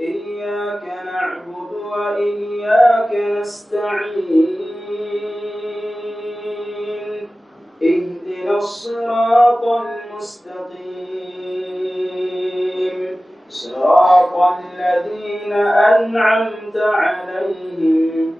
إياك نعبد وإياك نستعين اهدنا الصراط المستقيم صراط الذين أنعمت عليهم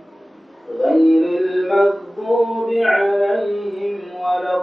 غير المغضوب عليهم ولا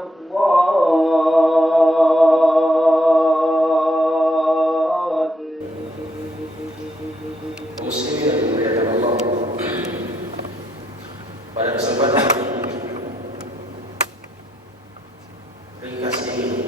Muslimin yang dimuliakan Allah. Pada kesempatan ringkas ini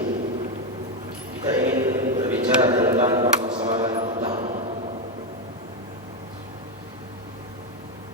kita ingin berbicara tentang permasalahan hutang.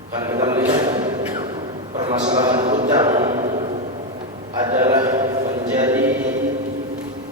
Kan kita melihat permasalahan hutang adalah menjadi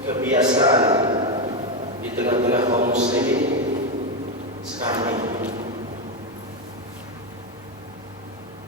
kebiasaan di tengah-tengah kaum muslimin sekarang ini.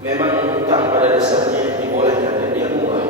Memang hutang pada dasarnya dibolehkan dan dia murah.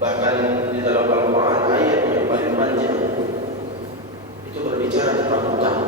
Bahkan di dalam Al-Quran ayat yang paling panjang itu berbicara tentang hutang.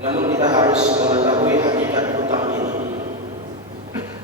Namun kita harus mengetahui hakikat hutang ini,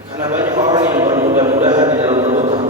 karena banyak orang yang bermudah-mudahan di dalam berhutang.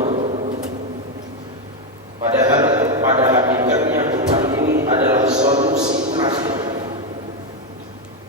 Padahal pada hakikatnya hutang ini adalah solusi terakhir,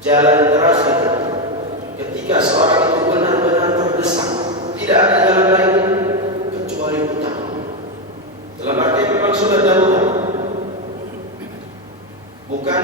jalan terakhir ketika seorang itu benar-benar terdesak. Tidak ada jalan lain kecuali hutang. Dalam arti memang sudah darurat, bukan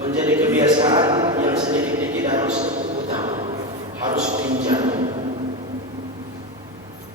menjadi kebiasaan yang sedikit-sedikit harus hutang, harus pinjam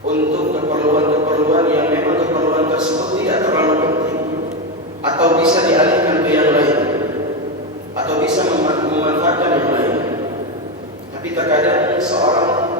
untuk keperluan-keperluan yang memang keperluan tersebut tidak terlalu penting, atau bisa dialihkan ke yang lain, atau bisa memanfaatkan yang lain. Tapi terkadang seorang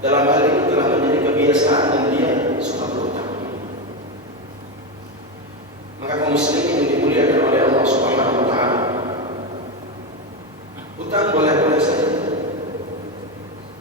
dalam hal ini telah menjadi kebiasaan dan dia suka berhutang. Maka kaum muslimin yang dimuliakan oleh Allah Subhanahu wa taala, hutang boleh-boleh saja.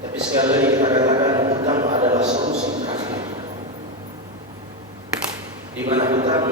Tapi sekali lagi kita katakan hutang adalah solusi terakhir. Di mana hutang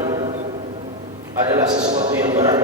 adalah sesuatu yang berat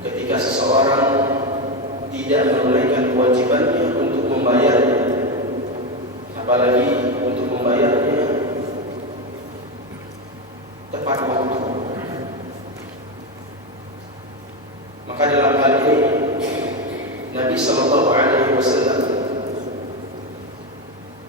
ketika seseorang tidak menunaikan kewajibannya untuk membayarnya, apalagi untuk membayarnya tepat waktu. Maka dalam hal ini Nabi sallallahu alaihi wasallam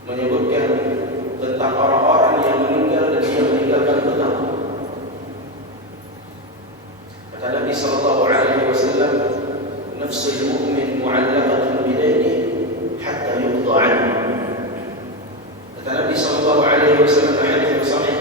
menyebutkan tentang orang-orang yang meninggal dan yang meninggalkan hutang. Kata Nabi sallallahu alaihi wasallam, "Nafsul mu'min mu'allaqatun bidaynihi hatta yuqda 'anhu." Kata Nabi sallallahu alaihi wasallam dalam hadis yang sahih,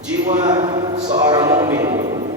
jiwa seorang mukmin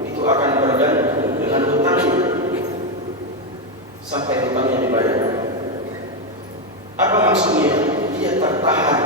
itu akan bergantung dengan hutangnya sampai hutangnya dibayar. Apa maksudnya? Dia tertahan,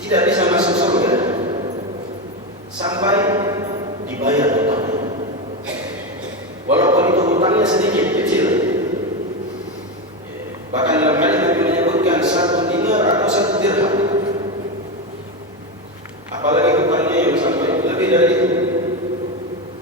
tidak bisa masuk surga sampai dibayar hutangnya. Walaupun itu hutangnya sedikit, kecil. Bahkan dalam hadis Nabi menyebutkan 1 dinar atau 1 dirham. Apalagi hutangnya yang sampai lebih dari itu,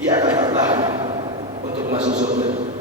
dia akan tertahan untuk masuk surga.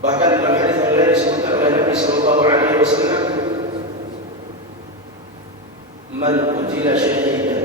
Bahkan dalam hadis yang lain disebutkan oleh Nabi sallallahu alaihi wasallam, "Man qutila syahidan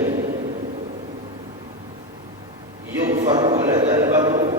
yughfar kullu dhanbihi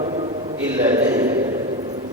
illa dayn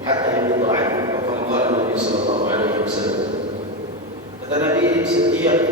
hatta yuqda 'anhu." Kata Nabi sallallahu alaihi wasallam, kata Nabi, setiap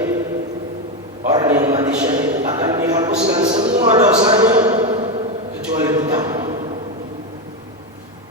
orang yang mati syahid akan dihapuskan semua dosanya kecuali hutang.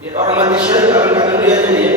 Dia orang mati syahid akan kemuliaannya dia,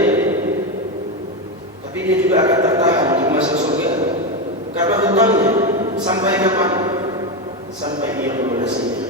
tapi dia juga akan tertahan di masuk surga karena hutangnya. Sampai kapan? Sampai dia melunasinya.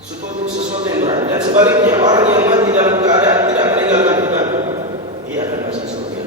Sesuatu yang berat. Dan sebaliknya, orang yang mati dalam keadaan tidak meninggalkan hutang, dia akan masuk surga.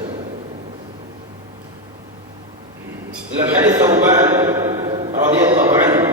Dalam hadis Thawban radhiyallahu anhu,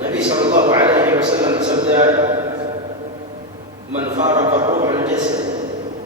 Nabi sallallahu alaihi wasallam bersabda, "Man faraqa ruhul jasad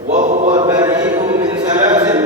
wa huwa bari'un min thalathin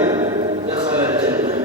dakhala al-jannah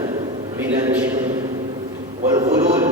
min al-jinn wal ghulul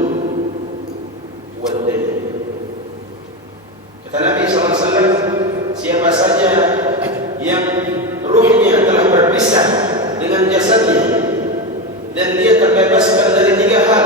dan dia terbebaskan dari 3 hal,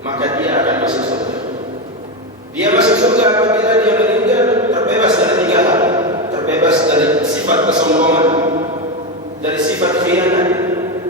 maka dia akan masuk surga. Dia masuk surga apabila dia meninggal terbebas dari 3 hal. Terbebas dari sifat kesombongan, dari sifat khianat,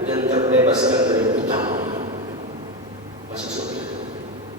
dan terbebaskan dari hutang. Masuk surga.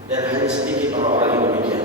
Dan hanya sedikit orang-orang yang demikian.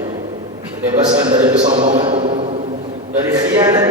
Terbebaskan dari kesombongan, dari khianat,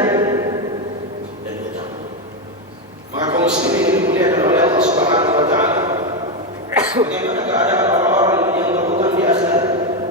dan hutang. Maka kaum muslimin yang dimuliakan oleh Allah Subhanahu wa taala, bagaimana keadaan orang-orang yang berhutang di akhirat?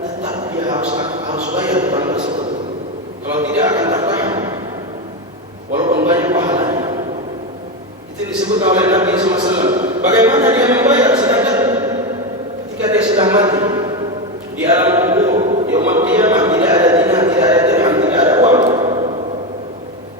Tetap dia harus bayar hutang tersebut. Kalau tidak akan tertahan, walaupun banyak pahalanya. Itu disebut oleh Nabi SAW. Bagaimana dia membayar sedangkan ketika dia sudah mati di alam kubur, yaumul qiyamah, tidak ada dinar, tidak ada dirham, tidak ada uang.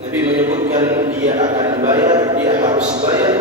Nabi menyebutkan dia akan bayar, dia harus bayar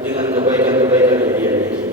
dengan kebaikan-kebaikan yang dia miliki.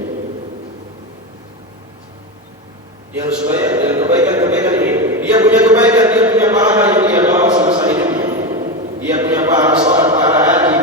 Dia harus bayar dengan kebaikan-kebaikan ini. Dia punya kebaikan, dia punya pahala yang dia bawa semasa hidupnya. Dia punya pahala sholat, pahala haji,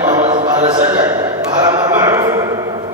pahala zakat, pahala amar ma'ruf.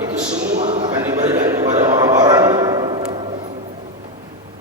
Itu semua akan diberikan kepada orang-orang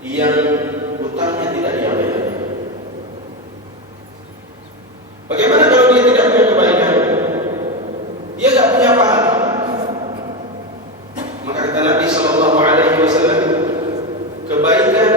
yang hutangnya tidak dia bayar. Bagaimana kalau dia tidak punya kebaikan? Dia tidak punya pahala. Maka kata Nabi SAW, kebaikan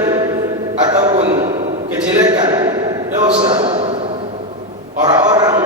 ataupun kejelekan, dosa orang-orang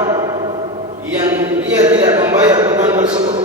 yang dia tidak membayar hutang tersebut,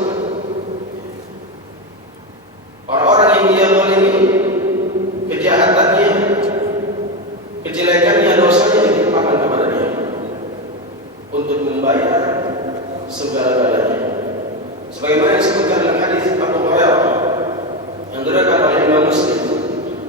orang-orang yang dia zalimi, kejahatannya, kejelekannya, dosanya ditimpakan kepada dia untuk membayar segala-galanya. Sebagaimana disebutkan dalam hadis Abu Hurairah yang diriwayatkan oleh Imam Muslim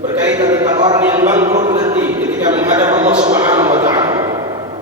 berkaitan tentang orang yang bangkrut nanti ketika menghadap Allah Subhanahu wa taala.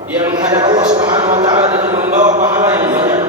Dia menghadap Allah Subhanahu wa taala dengan membawa pahala yang banyak.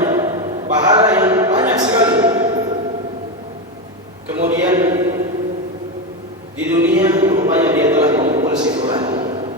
Pahala yang banyak sekali. Kemudian di dunia rupanya dia telah memukul si fulan,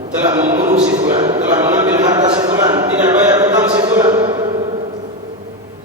telah membunuh si fulan, telah mengambil harta si fulan, tidak bayar hutang si fulan,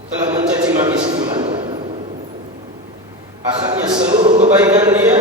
telah mencaci maki si fulan. Akhirnya seluruh kebaikan dia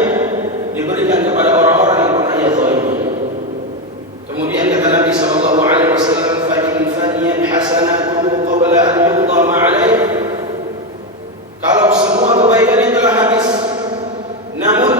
diberikan kepada orang-orang yang pernah ia zalimi. Kemudian kata Nabi SAW, fa in faniyat hasanatuhu qabla an yuqda ma alayh. Kalau semua kebaikannya telah habis, namun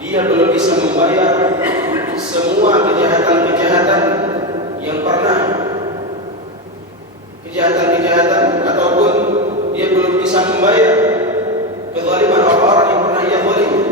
dia belum bisa membayar semua kejahatan-kejahatan yang pernah, kejahatan-kejahatan, ataupun dia belum bisa membayar kezaliman orang-orang yang pernah ia zalimi.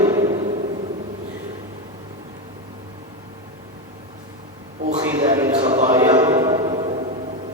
Ukhidha min khatayahu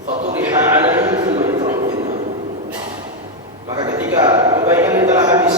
faturiha alaihi thumma yutrahu finnar. Maka ketika kebaikan telah habis,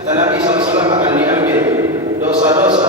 kata Nabi SAW, akan diambil dosa-dosa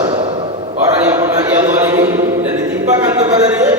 orang yang pernah ia zalimi dan ditimpakan kepada dia,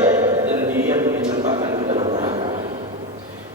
dan dia dicampakkan ke dalam neraka.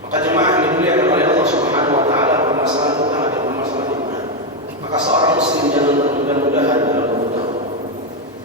Maka jemaah yang dimuliakan oleh Allah Subhanahu wa taala, permasalahan hutang adalah permasalahan yang berat. Maka seorang muslim jangan termudah-mudahan dalam hutang,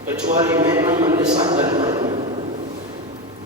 kecuali memang mendesak dan perlu.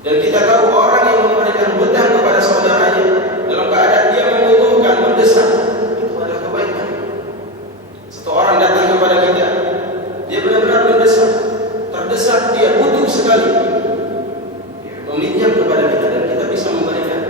Dan kita tahu orang yang memberikan hutang kepada saudaranya dalam keadaan dia membutuhkan, mendesak, itu adalah kebaikan. Satu orang datang kepada kita, dia benar-benar mendesak, terdesak, dia butuh sekali, meminjam kepada kita dan kita bisa memberikan,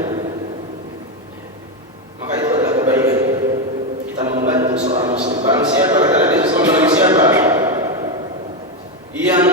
maka itu adalah kebaikan. Kita membantu seorang muslim. Barang siapa, kata Nabi SAW, siapa yang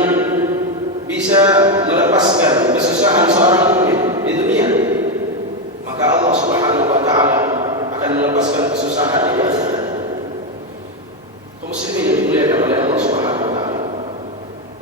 bisa melepaskan kesusahan seorang mukmin di dunia, maka Allah Subhanahu wa taala akan melepaskan kesusahan di akhirat. Kaum muslimin yang dimuliakan oleh Allah Subhanahu wa taala,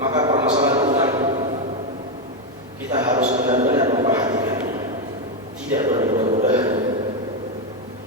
maka permasalahan hutang kita harus benar-benar memperhatikan, tidak bermudah-mudahan.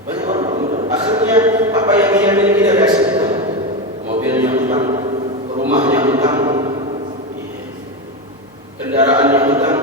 Banyak orang bermudah, akhirnya apa yang dia miliki dia kasih hutang, mobilnya hutang, rumahnya hutang, kendaraannya hutang,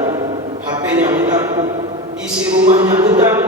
HP-nya hutang, isi rumahnya hutang,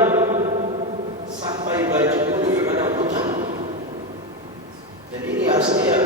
sampai baju pun ada hutang. Jadi ini harus dia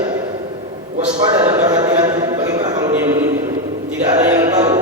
waspada dan berhati-hati. Bagaimana kalau dia meninggal? Tidak ada yang tahu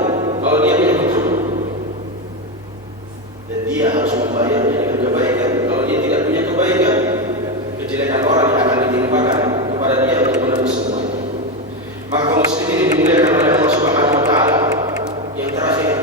kalau dia punya hutang, dan dia harus membayarnya dengan kebaikan. Kalau dia tidak punya kejelekan orang yang akan ditimpakan kepada dia untuk menebus semua itu. Maka kaum muslimin dimuliakan oleh Allah Subhanahu wa taala. Yang terakhir,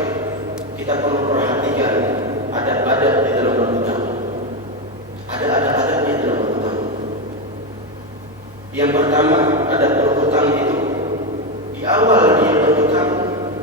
kita perlu perhatikan adab-adab di dalam berhutang. Ada adab-adabnya dalam berhutang. Yang pertama, adab berhutang itu di awal dia berhutang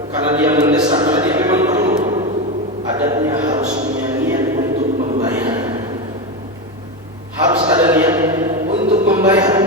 karena dia mendesak, karena dia memang perlu. Adabnya harus punya niat untuk membayar. Harus ada niat untuk membayar.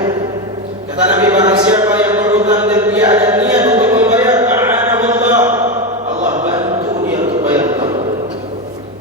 Kata Nabi, barang siapa yang berhutang dan dia ada niat untuk membayar, a'anahullah, Allah bantu dia untuk bayar hutang.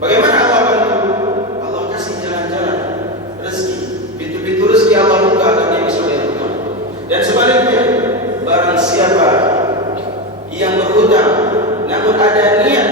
Bagaimana Allah bantu? Allah kasih jalan-jalan rezeki, pintu-pintu rezeki Allah buka agar dia bisa bayar hutang. Dan sebaliknya, barang siapa yang berhutang namun ada niat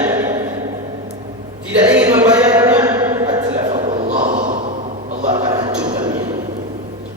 tidak ingin membayarnya, atlafahullah, Allah akan hancurkan dia.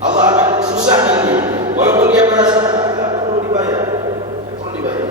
Allah akan susahkan dia. Walaupun dia merasa tak perlu dibayar,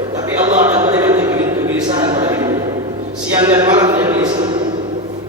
tapi Allah akan berikan kegelisahan pada hidupnya. Siang dan malam dia gelisah.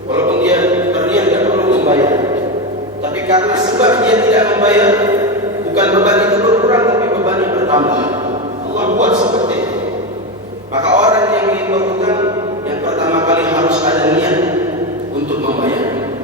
Walaupun dia berniat tak perlu membayar, tapi karena sebab dia tidak membayar, bukan beban itu berkurang, tapi bebannya bertambah. Allah buat seperti itu. Maka orang yang ingin berhutang, yang pertama kali harus ada niat untuk membayar.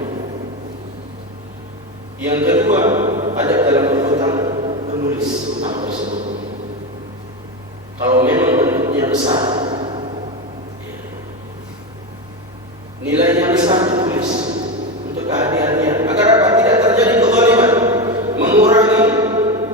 Yang kedua, ada dalam berhutang menulis hutang tersebut. Kalau memang bentuknya besar, nilainya besar, ditulis untuk kehati-hatian. Agar apa? Tidak terjadi kezaliman, mengurangi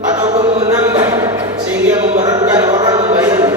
ataupun menambah sehingga memberatkan orang membayarnya.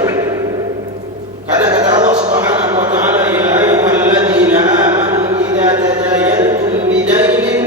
Karena kata Allah Subhanahu wa taala, ya ayyuhalladzina amanu idza tadayantum bidainin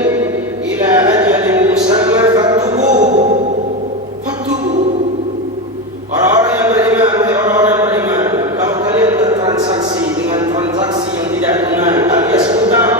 ila ajalin musamma faktubu. Orang-orang yang beriman, orang-orang yang beriman, kalau kalian bertransaksi dengan transaksi yang tidak tunai alias hutang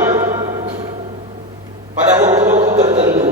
pada waktu-waktu tertentu,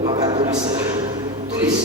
maka tulislah. Tulis.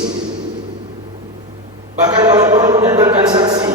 Bahkan kalau perlu datangkan saksi.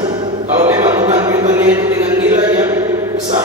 Kalau memang hutang piutangnya itu dengan nilai yang besar,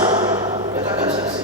datangkan saksi.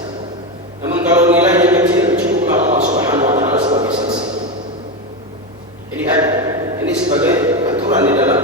Namun kalau nilainya kecil, cukuplah Allah Subhanahu wa taala sebagai saksi. Ini sebagai aturan di dalam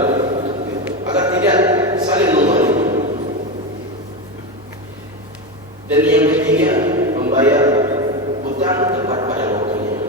agar tidak saling menzalimi. Dan yang ketiga, membayar hutang tepat pada waktunya.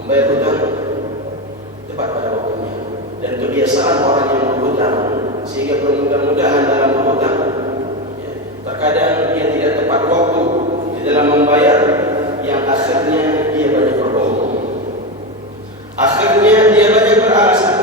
Membayar hutang tepat pada waktunya. Dan kebiasaan orang yang berhutang sehingga bermudah-mudahan dalam berhutang, terkadang dia tidak tepat waktu di dalam membayar, yang akhirnya dia banyak berbohong. Akhirnya dia banyak beralasan,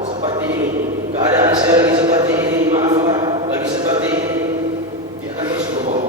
seperti ini, keadaan saya lagi seperti ini, maaflah, lagi seperti ini. Dia akan terus berbohong.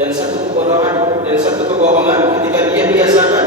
Dan satu kebohongan ketika dia biasakan,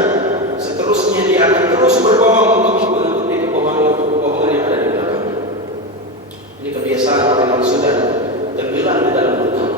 seterusnya dia akan terus berbohong untuk menutupi kebohongan yang ada di belakang. Ini kebiasaan orang yang sudah tenggelam di dalam hutang.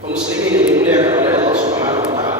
Kaum muslimin yang dimuliakan oleh Allah Subhanahu wa taala,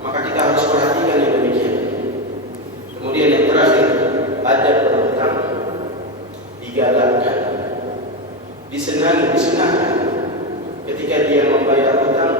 maka kita harus perhatikan yang demikian. Kemudian yang terakhir, adab berhutang digalakkan, disenangkan ketika dia membayar hutang,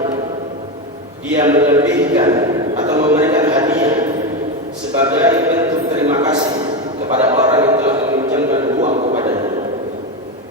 dia melebihkan atau memberikan hadiah sebagai bentuk terima kasih kepada orang yang telah meminjamkan uang kepadanya.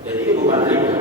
Dan ini bukan riba,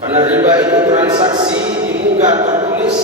karena riba itu transaksi di muka tertulis,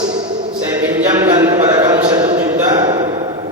saya pinjamkan kepada kamu 1 juta,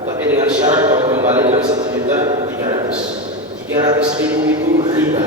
tapi dengan syarat kau kembalikan 1.300.000. 300.000 itu riba.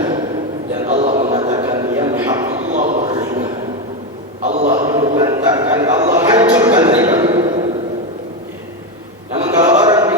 Dan Allah mengatakan, yamhaqullahu riba, Allah melantarkan, Allah hancurkan riba. Namun kalau orang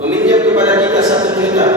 meminjam kepada kita 1 juta,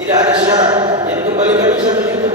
tidak ada syarat, jadi kembalikan 1 juta.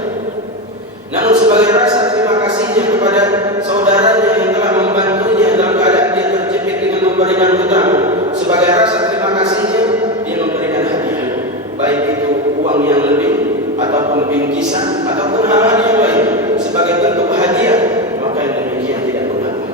Namun sebagai rasa terima kasihnya kepada saudaranya yang telah membantunya dalam keadaan dia terjepit dengan memberikan hutang, sebagai rasa terima kasihnya dia memberikan hadiah, baik itu uang yang lebih ataupun bingkisan ataupun hal-hal yang lain sebagai bentuk hadiah, maka yang demikian tidak mengapa.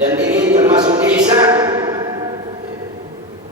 Dan ini termasuk ihsan,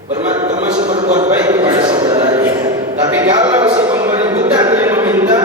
termasuk berbuat baik kepada saudaranya. Tapi kalau si pemberi hutang yang meminta,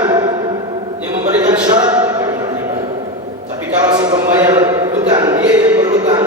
yang memberikan syarat, tapi kalau si pembayar hutang, dia yang berhutang,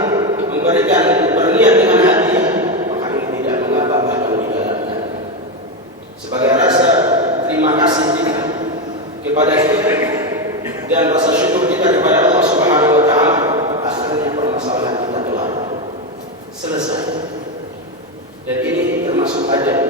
memberikan berniat dengan hati, maka ini tidak mengapa bahkan digalakkan. Sebagai rasa terima kasih kita kepada kita dan rasa syukur kita kepada Allah Subhanahu wa taala, akhirnya permasalahan kita kelar, selesai. Dan ini termasuk adab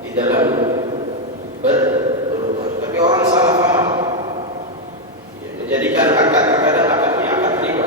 di dalam berhubungan. Tapi orang salah paham, menjadikan akad terkadang akadnya akad riba.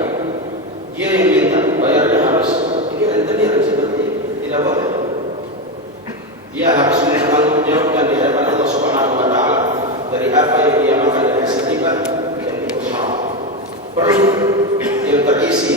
Dia yang minta, bayarnya harus ini rentenir seperti ini. Tidak boleh. Dia harus menanggungjawabkan di hadapan Allah Subhanahu wa taala dari apa yang dia makan dari hasil riba dan itu haram. Perut yang terisi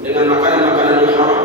dengan makanan-makanan yang haram,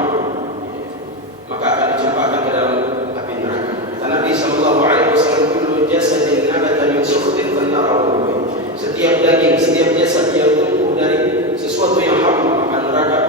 maka akan dicampakkan ke dalam api neraka. Kata Nabi sallallahu alaihi wasallam, kullu jasadin nabata min sukhtin fan-naru. Setiap daging, setiap jasad yang tumbuh dari sesuatu yang haram, maka neraka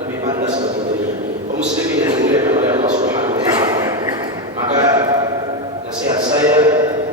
lebih pantas bagi dirinya. Kaum muslimin yang dimuliakan oleh Allah Subhanahu wa taala. Maka nasihat saya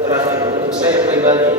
terakhir untuk saya pribadi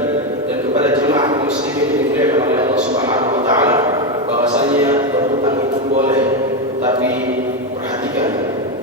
dan kepada jemaah kaum muslimin yang dimuliakan oleh Allah Subhanahu wa taala, bahwasanya berhutang itu boleh, tapi perhatikan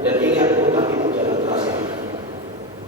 dan ingat hutang itu jangan terakhir.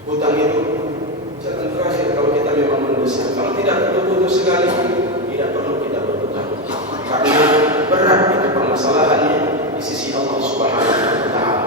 Hutang itu jangan terakhir kalau kita memang mendesak. Kalau tidak putus sekali, tidak perlu kita berhutang. Karena berat itu permasalahannya di sisi Allah Subhanahu wa taala.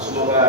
Semoga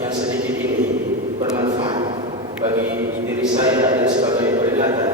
yang sedikit ini bermanfaat bagi diri saya dan sebagai peringatan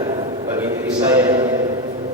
bagi diri saya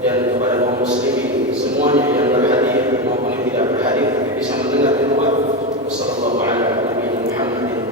dan kepada kaum muslimin semuanya yang berhadir maupun yang tidak berhadir bisa mendengar firman sallallahu alaihi Muhammadin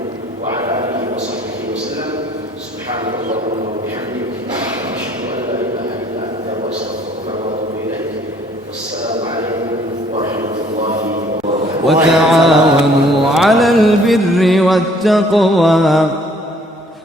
wa ala alihi wa sahbihi wasallam. Subhanallahumma wa bihamdihi asyhadu an la ilaha illa anta wa astaghfiruka wa atubu ilaik. Wassalamu alaikum warahmatullahi wabarakatuh. وتعاونوا على البر والتقوى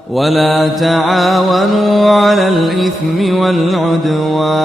ولا تعاونوا على الإثم والعدوان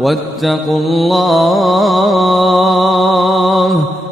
واتقوا الله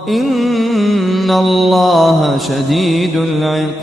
إن الله شديد العقاب.